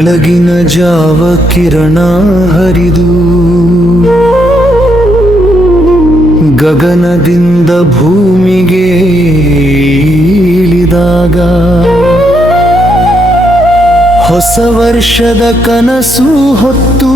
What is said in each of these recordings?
ಬೆಳಗಿನ ಜಾವ ಕಿರಣ ಹರಿದು ಗಗನದಿಂದ ಭೂಮಿಗೆ ಇಳಿದಾಗ ಹೊಸ ವರ್ಷದ ಕನಸು ಹೊತ್ತು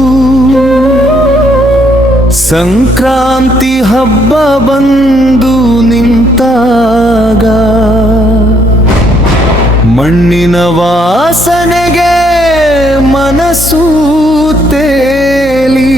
ಸಂಕ್ರಾಂತಿ ಹಬ್ಬ ಬಂದು ನಿಂತಾಗ ಮಣ್ಣಿನ ವಾಸನೆಗೆ ಮನಸ್ಸು ತೇಲಿ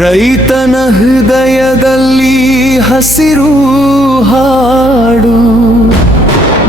ರೈತನ ಹೃದಯದಲ್ಲಿ ಹಸಿರು ಹಾಡು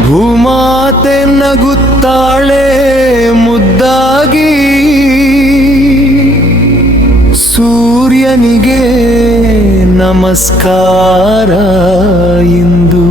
ಭೂಮಾತೆ ನಗುತ್ತಾಳೆ ಮುದ್ದಾಗಿ ಸೂರ್ಯನಿಗೆ ನಮಸ್ಕಾರ ಇಂದು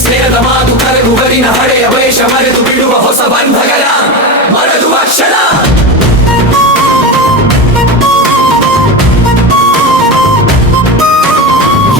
ಸ್ನೇಹದ ಮಾತು ಕರಗು ಬರಿನ ಹಳೆಯ ವೇಷ ಮರೆತು ಬಿಡುವ ಹೊಸ ಬಂಧಗಳ ಮರೆದುವ ಕ್ಷಣ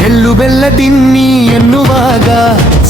ಎಳ್ಳು ಬೆಲ್ಲ ತಿನ್ನಿ ಎನ್ನುವಾಗ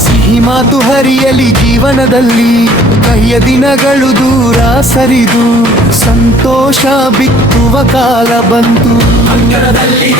ಸಿಹಿ ಮಾತು ಹರಿಯಲಿ ಜೀವನದಲ್ಲಿ ಕಹಿಯ ದಿನಗಳು ದೂರ ಸರಿದು ಸಂತೋಷ ಬಿತ್ತುವ ಕಾಲ ಬಂತು ಅಂಗನದಲ್ಲಿ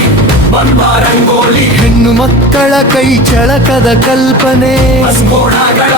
ರಂಗೋಲಿ ಹೆಣ್ಣು ಮಕ್ಕಳ ಕೈ ಚಳಕದ ಕಲ್ಪನೆ ಸ್ಫೋಟಗಳ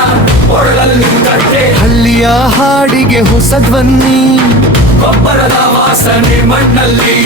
ಒರಳಲ್ಲಿ ಕಟ್ಟೆ ಹಳ್ಳಿಯ ಹಾಡಿಗೆ ಹೊಸ ಧ್ವನಿ ಗೊಬ್ಬರದ ವಾಸನೆ ಮಣ್ಣಲ್ಲಿ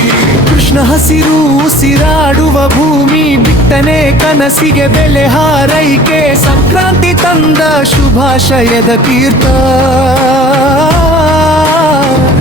ಕೃಷ್ಣ ಹಸಿರು ಉಸಿರಾಡುವ ಭೂಮಿ ಬಿತ್ತನೆ ಕನಸಿಗೆ ಬೆಲೆ ಹಾರೈಕೆ ಸಂಕ್ರಾಂತಿ ತಂದ ಶುಭಾಶಯದ ತೀರ್ಥ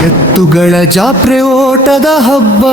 ಎತ್ತುಗಳ ಜಾತ್ರೆ ಓಟದ ಹಬ್ಬ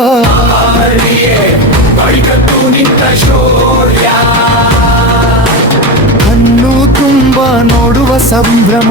ಕೈಕಟ್ಟು ನಿಂತ ಶೌರ್ಯ ಕಣ್ಣು ತುಂಬ ನೋಡುವ ಸಂಭ್ರಮ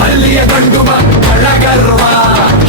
ಹಳ್ಳಿಯ ಗಂಡು ಮಕ್ಕಳ ಗರ್ವ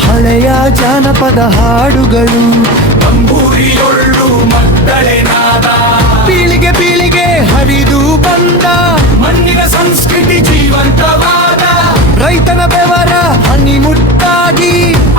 ಹಳೆಯ ಜಾನಪದ ಹಾಡುಗಳು ತಂಬೂರಿಯೊಳ್ಳು ಮಕ್ಕಳೇ ನಾದ ಪೀಳಿಗೆ ಪೀಳಿಗೆ ಹರಿದು ಬಂದ ಮಣ್ಣಿನ ಸಂಸ್ಕೃತಿ ಜೀವಂತವಾದ ರೈತನ ಬೆವರ ಹನಿ ಮುಟ್ಟಾಗಿ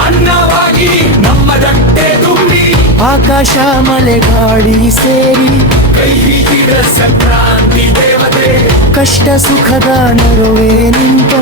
ಅನ್ನವಾಗಿ ನಮ್ಮ ಜಟ್ಟೆ ತುಂಬಿ ಆಕಾಶ ಮಳೆ ಗಾಳಿ ಸೇರಿ ಕೈ ಹಿಡಿದ ಸಂಕ್ರಾಂತಿ ದೇವತೆ ಕಷ್ಟ ಸುಖದ ನಡುವೆ ನಿಂತ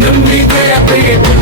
ನಂಬಿಕೆಯ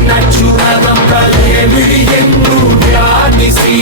ನಚ್ಚುರದಂಬಲೇ ಬಿಡಿ ಎಂದು ಧ್ಯಾನಿಸಿ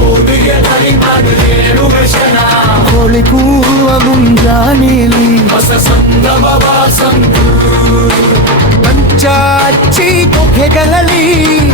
ಓದಿಗೆ ತರಿಮಾಡುವ ಕ್ಷಣ ಕೋಳಿ ಕೂವ ಮುಂಜಾನೆಯಲ್ಲಿ ಹೊಸ ಸಂಗಮವ ಸಂತು ಪಂಚಾಚಿ ಬೊಗೆಗಳಲ್ಲಿ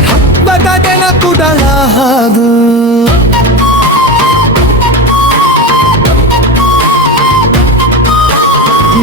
ಹಬ್ಬದ ನೆನಪುಗಳ ಹಾದು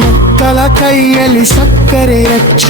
ಮಕ್ಕಳ ಕೈಯಲ್ಲಿ ಸಕ್ಕರೆ ಅಚ್ಚ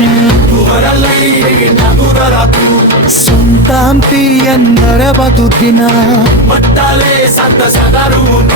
ಸಂತಾಂತಿ ಎಂದರ ಬದುಕಿನ ಮಟ್ಟಲೆ ಸಂತಸದ ರೂಪ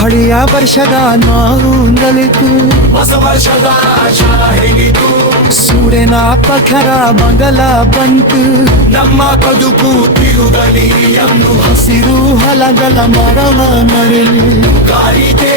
ಹಳೆಯ ವರ್ಷದ ನಾವು ನಲಿತು ಹೊಸ ವರ್ಷದ ಆಶಾ ಹೇಗಿತು ಸೂರ್ಯನ ಪಖರ ಮಗಲ ಬಂತು ನಮ್ಮ ಬದುಕು ತಿರುಗಲಿ ಎಂದು ಹಸಿರು ಹಲಗಲ ಮರವ ಮರಳಿ ಕಾರಿದೆ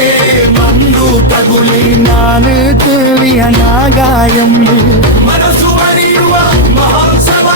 ಮಣ್ಣು ತಗುಲಿ ನಾನು ದೇವಿಯ ನಾಗ ಎಂದು ಮನಸ್ಸು ಅರಿಯುವ ಮಹೋತ್ಸವ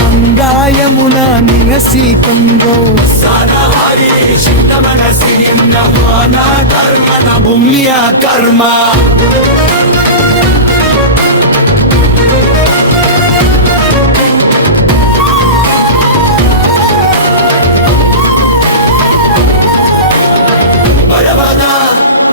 ಗಂಗಾ ಯಮುನ ನಿಗಸಿಕೊಂಡು ಸನಹರಿ ಚಿನ್ನ ಮನಸ್ಸಿನಿಂದ ಮಾನ ಕರ್ಮನ ಭೂಮಿಯ ಕರ್ಮ ಬಡವನ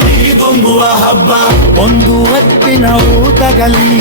ಈ ತುಂಬುವ ಹಬ್ಬ ಒಂದು ಹೊತ್ತಿನ ಊಟಗಲಿ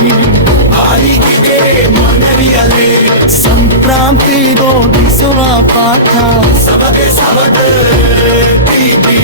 ಆಲಿಗೆ ಮನವಿಯಲ್ಲಿ ಸಂಕ್ರಾಂತಿ ಬೋಧಿಸುವ ಪಾಠ ಸಬಗೆ ಸಬದ ಪ್ರೀತಿ